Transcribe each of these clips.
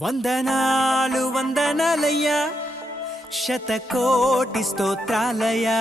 వందనాలు వందనాలయ్యా, శతకోటి స్తోత్రాలయ్యా.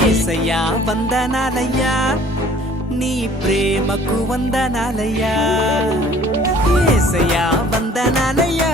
యేసయ్యా వందనాలయ్యా, నీ ప్రేమకు వందనాలయ్యా. యేసయ్యా వందనాలయ్యా,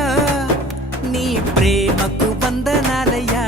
నీ ప్రేమకు వందనాలయ్యా.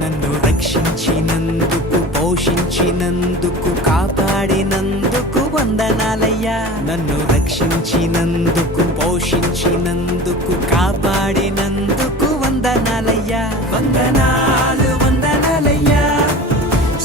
నన్ను రక్షించినందుకు, పోషించినందుకు, కాపాడినందుకు వందనాలయ్యా. నన్ను రక్షించినందుకు, పోషించినందుకు, కాపాడినందుకు వందనాలయ్యా. వందనాలు వందనాలయ్యా,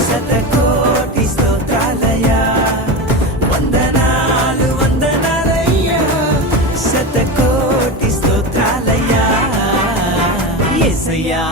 శతకోటి స్తోత్రాలయ్యా. వందనాలు వందనాలయ్యా, శతకోటి స్తోత్రాలయ్యా. యేసయ్యా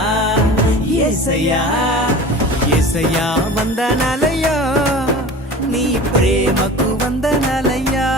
యేసయ్యా యేసయ్యా వందనాలయ్యా, నీ ప్రేమకు వందనాలయ్యా.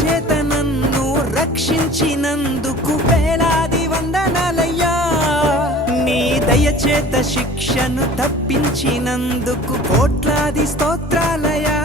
చేత నన్ను రక్షించినందుకు వేలాది వందనాలయ్యా. నీ దయచేత శిక్షను తప్పించినందుకు కోట్లాది స్తోత్రాలయ్యా.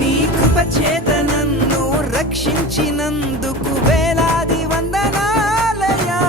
నీ కృప చేత నన్ను రక్షించినందుకు వేలాది వందనాలయ్యా.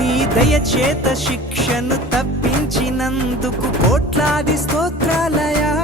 నీ దయచేత శిక్షను తప్పించినందుకు కోట్లాది స్తోత్రాలయ్యా.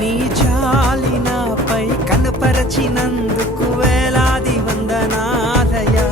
నీ జాలి నాపై కనపరచినందుకు వేలాది వందనాలయ్యా.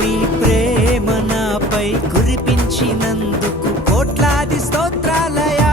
నీ ప్రేమ నాపై కురిపించినందుకు కోట్లాది స్తోత్రాలయ్యా.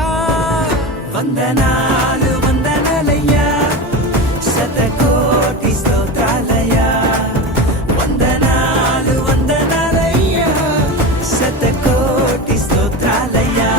వందనాలు వందనాలయ్యా, శతకోటి స్తోత్రాలయ్యా. వందనాలు వందనాలయ్యా, శతకోటి స్తోత్రాలయ్యా.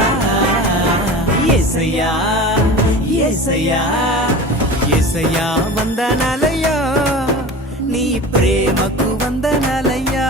యేసయ్యా యేసయ్యా యేసయ్యా వందనాలయ్యా, నీ ప్రేమకు వందనాలయ్యా.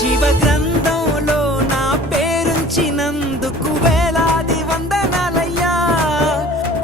జీవ గ్రంథంలో నా పేరుంచినందుకు వేలాది వందనాలయ్యా.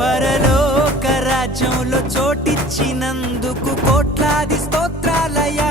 పరలోక రాజ్యంలో చోటిచ్చినందుకు కోట్లాది స్తోత్రాలయ్యా.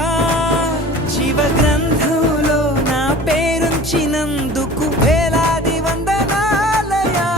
జీవ గ్రంథంలో నా పేరుంచినందుకు వేలాది వందనాలయ్యా.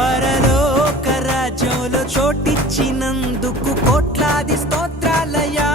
పరలోక రాజ్యంలో చోటిచ్చినందుకు కోట్లాది స్తోత్రాలయ్యా.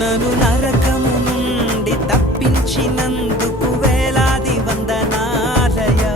నన్ను నరకము నుండి తప్పించినందుకు వేలాది వందనాలయ్యా.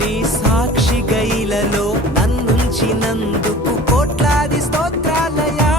నీ సాక్షి గైలలో నన్నుంచినందుకు కోట్లాది స్తోత్రాలయ్యా.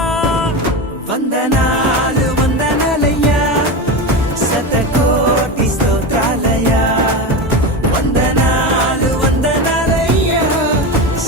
వందనాలు వందనాలయ్యా, శతకోటి స్తోత్రాలయ్యా. వందనాలు వందనాలయ్యా,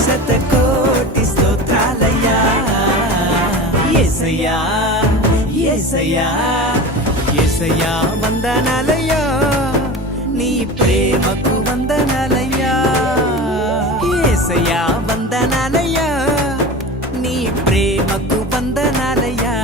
శతకోటి స్తోత్రాలయ్యా. యేసయ్యా యేసయ్యా యేసయ్యా వందనాలయ్యా, నీ ప్రేమకు వందనాలయ్యా. యేసయ్యా వందనాలయ్యా, నీ ప్రేమకు వందనాలయ్యా.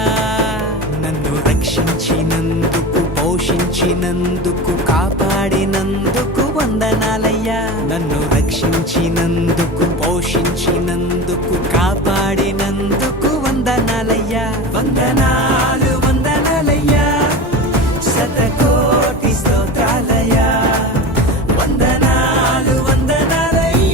నన్ను రక్షించినందుకు, పోషించినందుకు, కాపాడి కాపాడినందుకు వందనాలయ్యా నన్ను రక్షించినందుకు పోషించినందుకు కాపాడినందుకు